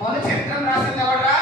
మను చరిత్రం రాసింది ఎవడరా?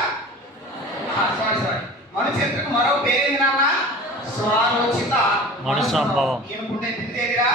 Sorry sorry, మను చరిత్రకు మరో పేరేంది నాన్న? స్వరోచిత మను సంభవం. ఈయనకుంటే తిరిగేదిరా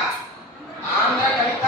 ఆంధ్ర కవిత.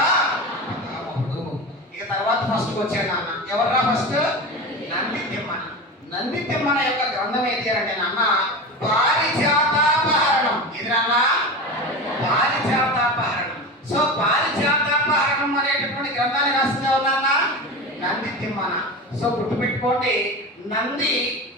ఇక తర్వాత ఫస్ట్ వచ్చాడు నాన్న. ఎవర్రా ఫస్ట్? నంది తిమ్మన. నంది తిమ్మన యొక్క గ్రంథం ఏది అంటే నాన్న పారిజాతాపహరణం. ఇది నాన్న పారిజాతాపహరణం. సో పారిజాతాపహరణం అనేటటువంటి గ్రంథాన్ని రాసింది ఎవరు నాన్న? నంది తిమ్మన. సో గుర్తుపెట్టుకోండి, నంది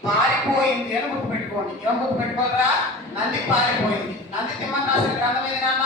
పారిపోయింది అని గుర్తుపెట్టుకోండి. ఏమో గుర్తుపెట్టుకోరా? నంది పారిపోయింది. నంది తిమ్మన రాసిన గ్రంథం ఏది నాన్న?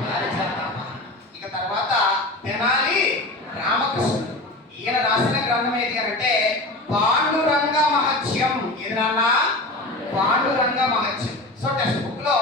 పారిజాతాపహరణం. ఇక తర్వాత తెనాలి రామకృష్ణుడు. ఈయన రాసిన గ్రంథం ఏది అంటే పాండురంగ మహత్యం. ఏది నాన్న? పాండురంగ మహత్యం. సో టెక్స్ట్ బుక్ లో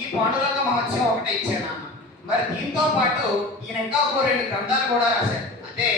ఈ పాండురంగ మహత్యం ఒకటే ఇచ్చాను నాన్న. మరి దీంతో పాటు ఈయన ఇంకా ఒక 2 గ్రంథాలు కూడా రాశారు. అంటే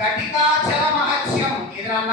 ఘటికాచల మహత్యం. ఏది నాన్న?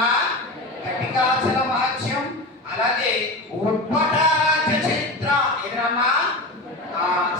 ఘటికాచల మహత్యం. అలాగే ఉద్భటారాజ్య చరిత్ర. ఏది నాన్న?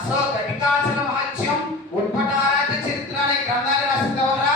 సో ఘటికాచల మహత్యం, ఉద్భటారాజ్య చరిత్ర అనే గ్రంథాన్ని రాసింది ఎవరా?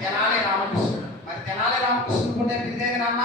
తెనాలి రామకృష్ణుడు. మరి తెనాలి రామకృష్ణుడు కూడా పిలిచేది నాన్న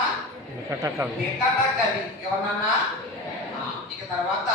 వికట కవి. ఎవరన్నా? ఇక తర్వాత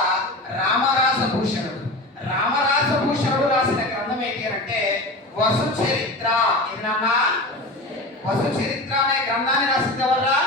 రామరాసభూషణుడు. రామరాసభూషణుడు రాసిన గ్రంథం ఏంటి అంటే వసు చరిత్ర. ఇది నాన్న వసు చరిత్ర అనే గ్రంథాన్ని రాసింది ఎవరా?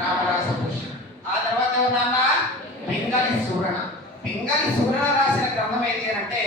రామరాసభూషణుడు. ఆ తర్వాత ఎవరన్నా? పింగళి సూరణ. పింగళి సూరణ రాసిన గ్రంథం ఏంటి అంటే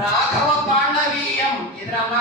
రాఘవ పాండవీయం. ఇది నాన్న.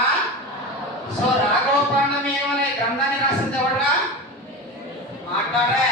సో రాఘవ పాండవీయం అనే గ్రంథాన్ని రాసింది ఎవరా? మాట్లాడే.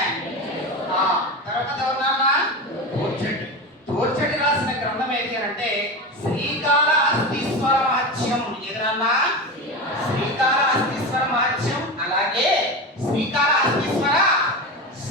తర్వాత ఎవరన్నా? తోర్చటి. తోర్చటి రాసిన గ్రంథం ఏది అంటే శ్రీకాళహస్తీశ్వర మహత్యం. ఎదురన్నా? శ్రీకాళహస్తీశ్వర మహత్యం. అలాగే శ్రీకాళహస్తీశ్వర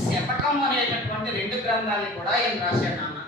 శతకం అనేటటువంటి 2 గ్రంథాలని కూడా ఈయన రాశాడు నాన్న.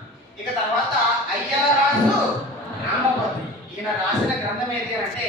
ఇక తర్వాత అయ్యల రాసు రామభద్రుడు. ఈయన రాసిన గ్రంథం ఏది అంటే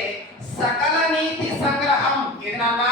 సకల నీతి సంగ్రహం. ఏది నాన్న?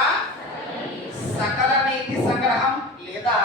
సకల నీతి సంగ్రహం లేదా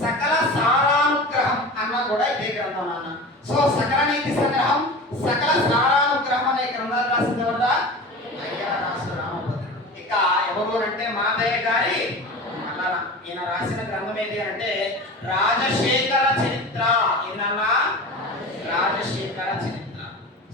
సకల సారానుగ్రహం అన్న కూడా ఇదే గ్రంథం నాన్న. సో సకల నీతి సంగ్రహం, సకల సారానుగ్రహం అనే గ్రంథాలు రాసింది ఎవరా? అయ్యల రాసు రామభద్రుడు. ఇక ఎవరు అంటే మాదయ్య గారి మల్లన. ఈయన రాసిన గ్రంథం ఏది అంటే రాజశేఖర చరిత్ర. ఏంటన్నా? రాజశేఖర చరిత్ర.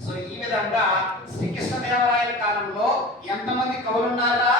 సో ఈ విధంగా శ్రీకృష్ణదేవరాయల కాలంలో ఎంతమంది కవులు ఉన్నారా?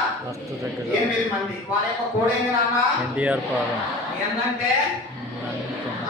8 మంది. వాళ్ళ యొక్క కోడ్ ఏంటి నాన్న? ఎన్టీఆర్ పాలన. ఏంటంటే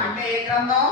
అంటే ఏ గ్రంథం?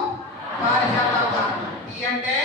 పారిజాతాపహరణం. ఈ అంటే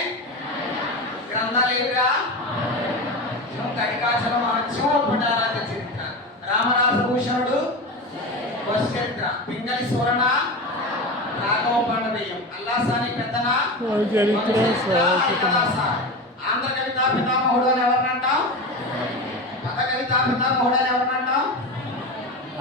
గ్రంథాలు ఏవిరా? ఘటికాచల మహత్యం, ఉద్భటారాజ్య చరిత్ర. రామరాసభూషణుడు వసు చరిత్ర. పింగళి సూరణ, రాఘవ పాండవీయం. అల్లాసాని పెద్దన ఆంధ్ర కవితా పితామహుడు అని ఎవరిని అంటాం? పద కవితా పితామహుడు అని ఎవరిని అంటాం?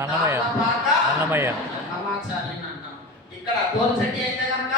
అన్నమయ్య అన్నమాచార్యుని అంటాం. ఇక్కడ తోర్చటి అయితే కనుక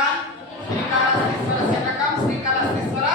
శ్రీకాళహస్తీశ్వర శతకం, శ్రీకాళహస్తీశ్వర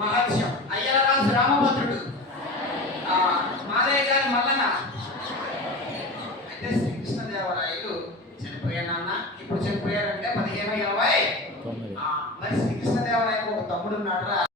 మహత్యం. అయ్యల రాజు రామభద్రుడు, మాదయ్య గారి మల్లన. అయితే